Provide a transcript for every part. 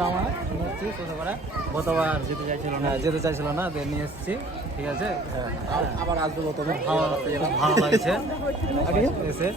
জামা নিয়ে এসেছি ছোটবেলা, গতবার যেতে চাইছিল না নিয়ে এসেছি, ঠিক আছে। আবার আসবো, তোমার ভালো লাগছে এসে।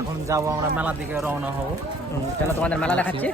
এখন যাবো আমরা মেলার দিকে, রওনা হবো। চলো তোমাদের মেলা দেখাচ্ছি।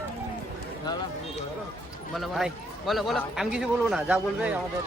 বলো ভাই, বলো বলো। আমি কিছু বলবো না, যা বলবে আমাদের।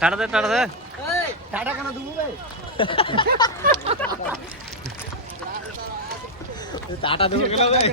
টাটা দে, টাটা দে। টাটা কেন দেবো ভাই? টাটা দেবো কেন ভাই?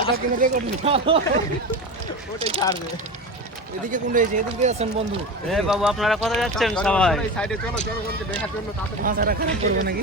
ওটা কিনে রেকর্ড ওটাই ছাড়বে। এদিকে কোন রয়েছে, এদিকে আসুন বন্ধু। বাবু আপনারা কোথায় যাচ্ছেন সবাই? সাইডে চলো, জনগণকে দেখার জন্য। ভাষাটা খারাপ করবে নাকি?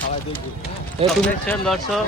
সবাই দেখবে। তুমি দেখছেন দর্শক,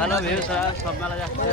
হ্যালো ভিউ, সব মেলা যাচ্ছে।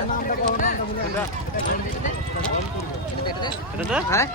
হ্যাঁ,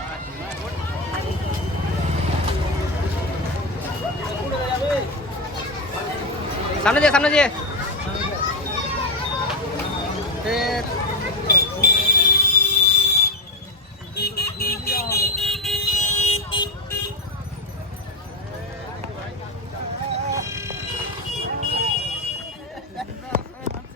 সামনে দিয়ে, সামনে দিয়ে।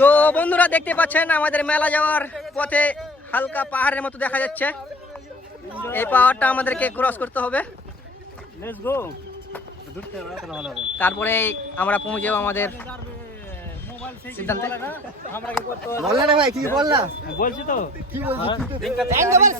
তো বন্ধুরা দেখতে পাচ্ছেন আমাদের মেলা যাওয়ার পথে হালকা পাহাড়ের মতো দেখা যাচ্ছে। এই পাহাড়টা আমাদেরকে ক্রস করতে হবে, তারপরে আমরা পৌঁছে যাবো আমাদের সিদ্ধান্তে। বললা না ভাই, কি বললা? বলছি তো, কি বলছিস?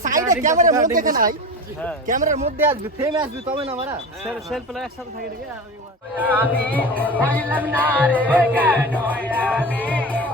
সাইডে ক্যামেরার মধ্যে কেন ভাই? ক্যামেরার মধ্যে আসবে, ফ্রেমে আসবে তবে না মারা। সেলফ একসাথে থাকে দেখে। আমি বুঝলাম না রে কেন আমি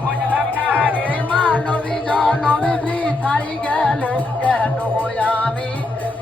বুঝলাম না রে মানবী জনমী বৃথাই গেল কেন আমি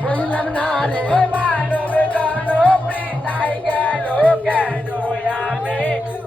বুঝলাম না রে মানবী জনম বৃথাই গেল কেন আমি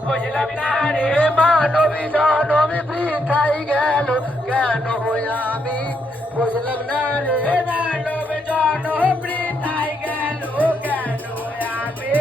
বুঝলাম না রে মানবী জনমী বৃথাই গেল কেন আমি বুঝলাম না রে মানবী জনম বৃথাই গেল কেন আমি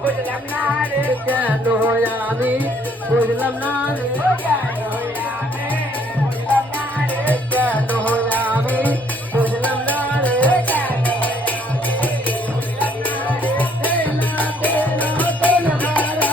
বুঝলাম না রে কেন আমি বুঝলাম না রে কেন আমি বুঝলাম না রে কেন আমি বুঝলাম না রে কেন বুঝলাম না রে তেলা তেলা তেলা হারা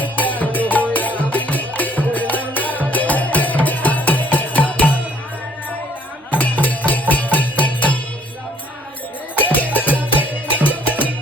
কেন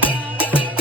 আমি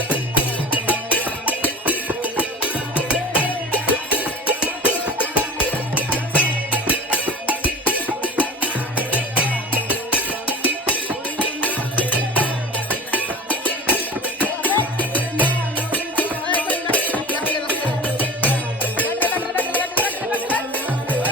বুঝলাম না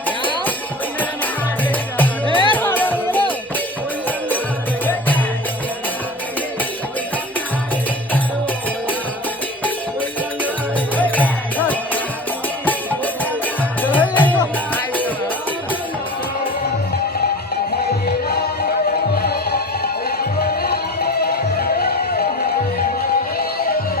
রে।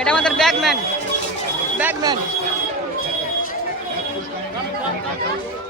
এটা আমাদের ব্যাগম্যান, ব্যাগম্যান।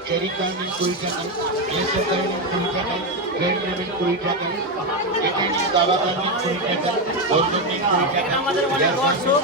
চেরি কার্নিং 20 টাকা, লেসার কার্নিং 20 টাকা, রেড নেমিং 20 টাকা, এখানে দাবা কার্নিং 20 টাকা, গোল্ডেন নিং 20 টাকা, আমাদের অনেক দর্শক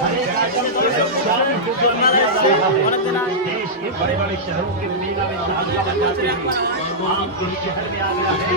देश के बड़े बड़े शहरों के मेला में शामिल जाते हैं। आप के शहर में आ गया है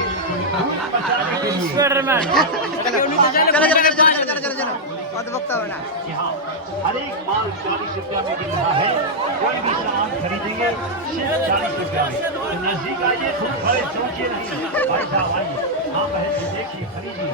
स्पाइडरमैन। कि हाँ, हर एक माल 40 रुपया में बिक रहा है। कोई भी सामान खरीदेंगे सिर्फ 40 रुपया में। तो नजदीक आइए, खुद खड़े सोचिए नहीं, भाई साहब आइए, हाँ बहन जी देखिए खरीदिए।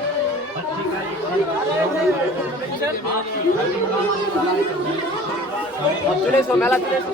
চলে এসো মেলা চলে এসো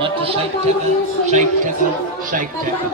মাত্র 60 টাকা 60 টাকা 60 টাকা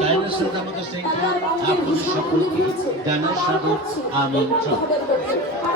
চায়না সিল্ক আমাদের সেন্টার আপনাদের সকলকে জানার সাদর আমন্ত্রণ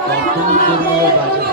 কখনই করবো বাজার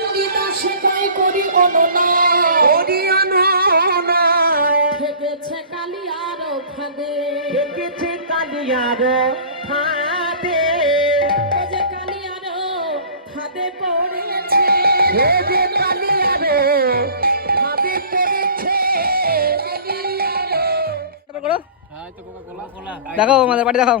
দেখাও আমাদের বাড়ি দেখাও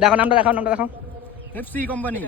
দেখো নামটা দেখাও নামটা দেখাও পেপসি কোম্পানি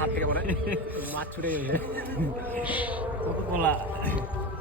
হাত থেকে পড়ে মাছ ছুটে গেছে কোকা-কোলা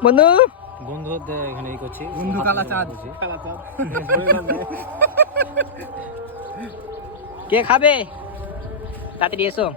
বন্ধু বন্ধুদের এখানে এই করছি বন্ধু কালা চাঁদ কে খাবে তাড়াতাড়ি এসো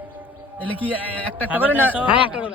এলে কি একটা করে না হ্যাঁ একটা করে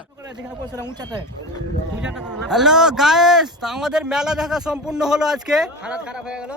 হ্যালো গাইস আমাদের মেলা দেখা সম্পূর্ণ হলো আজকে খারাপ হয়ে গেল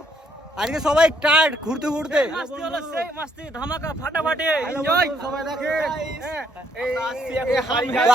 আজকে সবাই টায়ার্ড ঘুরতে ঘুরতে মাস্তি ধামাকা ফাটাফাটি এনজয় সবাই দেখে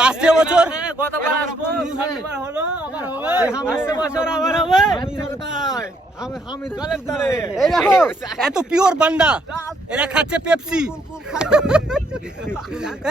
আসছে বছর গতবার আসবো শনিবার হলো আবার হবে আসছে বছর আবার হবে এই দেখো এত পিওর বান্ডা এরা খাচ্ছে পেপসি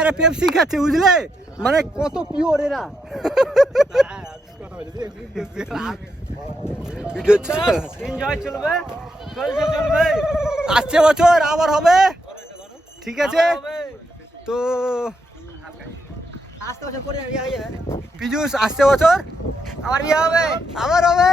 এরা পেপসি খাচ্ছে বুঝলে মানে কত পিওর এরা এনজয় চলবে চলবে আসছে বছর আবার হবে ঠিক আছে তো আসতে বছর পরে বিয়ে হয়ে যাবে পীযূষ আসছে বছর আবার বিয়ে হবে আবার হবে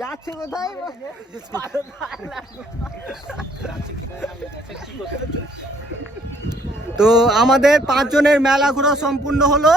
যাচ্ছে কোথায় তো আমাদের 5 জনের মেলা ঘোরা সম্পূর্ণ হলো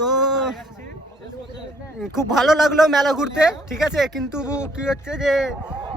তো খুব ভালো লাগলো মেলা ঘুরতে ঠিক আছে কিন্তু কি হচ্ছে যে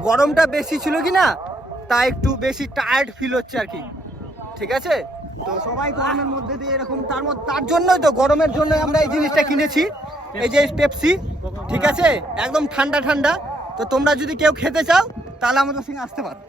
গরমটা বেশি ছিল কি না তাই একটু বেশি টায়ার্ড ফিল হচ্ছে আর কি ঠিক আছে তো সবাই গরমের মধ্যে দিয়ে এরকম তার জন্যই তো গরমের জন্য আমরা এই জিনিসটা কিনেছি এই যে পেপসি ঠিক আছে একদম ঠান্ডা ঠান্ডা তো তোমরা যদি কেউ খেতে চাও তাহলে আমাদের সঙ্গে আসতে পারো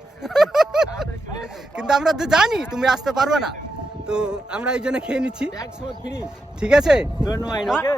কিন্তু আমরা তো জানি তুমি আসতে পারবে না তো আমরা এই জন্য খেয়ে নিচ্ছি ঠিক আছে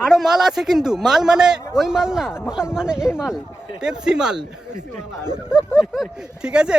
আরো মাল আছে কিন্তু মাল মানে ওই মাল না মাল মানে এই মাল পেপসি মাল ঠিক আছে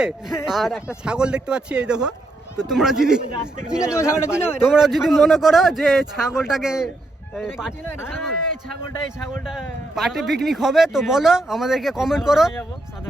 আর একটা ছাগল দেখতে পাচ্ছি এই দেখো তো তোমরা যদি মনে করো যে ছাগলটাকে পার্টি পিকনিক হবে তো বলো আমাদেরকে কমেন্ট করো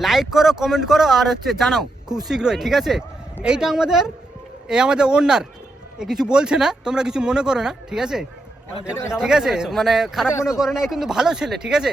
লাইক করো কমেন্ট করো আর হচ্ছে জানাও খুব শীঘ্রই ঠিক আছে এইটা আমাদের ওনার কিছু বলছে না তোমরা কিছু মনে করো না ঠিক আছে ঠিক আছে মানে খারাপ মনে করো না কিন্তু ভালো ছেলে ঠিক আছে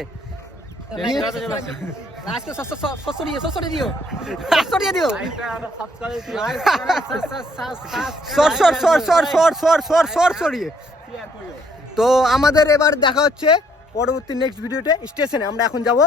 তো আমাদের এবার দেখা হচ্ছে পরবর্তী নেক্সট ভিডিওতে স্টেশনে আমরা এখন যাব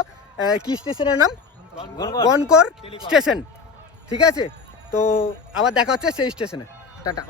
কি স্টেশনের নাম গনকর স্টেশন ঠিক আছে তো আবার দেখা হচ্ছে সেই স্টেশনে টাটা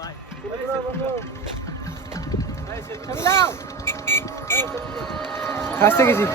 হাসতে গেছি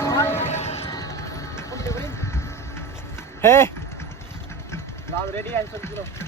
হ্যাঁ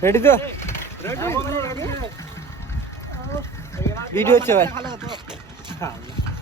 রেডি তো ভিডিও হচ্ছে ভাই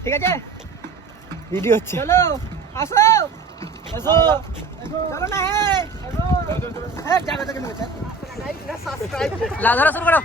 ঠিক আছে ভিডিও হচ্ছে চলো আসো আসো চলো না হ্যাঁ যাবে তো কেন লাধারা শুরু করো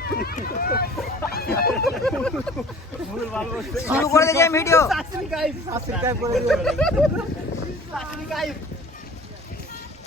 শুরু করে দিই ভিডিও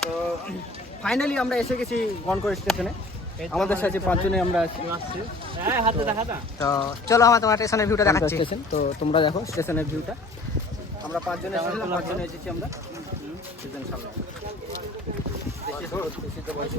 তো ফাইনালি আমরা এসে গেছি গনকর স্টেশনে আমাদের সাথে 5 জনে আমরা আছি তো চলো আমরা তোমার স্টেশনের ভিউটা দেখাচ্ছি স্টেশন তো তোমরা দেখো স্টেশনের ভিউটা আমরা 5 জনে এসেছি আমরা স্টেশন সামনে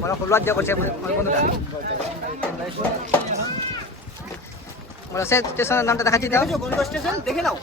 মানে খুব লজ্জা করছে বন্ধুটা আমরা সেই স্টেশনের নামটা দেখাচ্ছি দাও গনকর স্টেশন দেখে নাও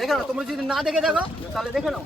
দেখে নাও, তোমরা যদি না দেখে দেখো তাহলে দেখে নাও।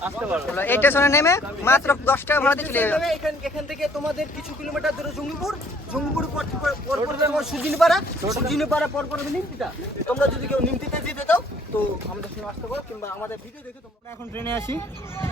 এই স্টেশনে নেমে মাত্র 10 টাকা ভাড়াতে চলে যাবে। এখান থেকে তোমাদের কিছু কিলোমিটার দূরে জঙ্গিপুর পর তোমার সুদিনপাড়া পর নিমতিটা। তোমরা যদি কেউ নিমতিতে যেতে দাও তো আমাদের সঙ্গে আসতে পারো, কিংবা আমাদের ভিডিও দেখে তোমরা। এখন ট্রেনে আসি,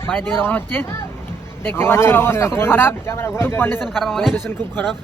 বাড়ির দিকে রওনা হচ্ছে। দেখতে পাচ্ছ অবস্থা খুব খারাপ, খুব কন্ডিশন খারাপ আমাদের। কন্ডিশন খুব খারাপ।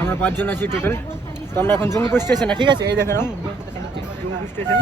আমরা 5 জন আছি টোটাল। তো আমরা এখন জঙ্গিপুর স্টেশনে, ঠিক আছে? এই দেখে নাও জঙ্গিপুর স্টেশন।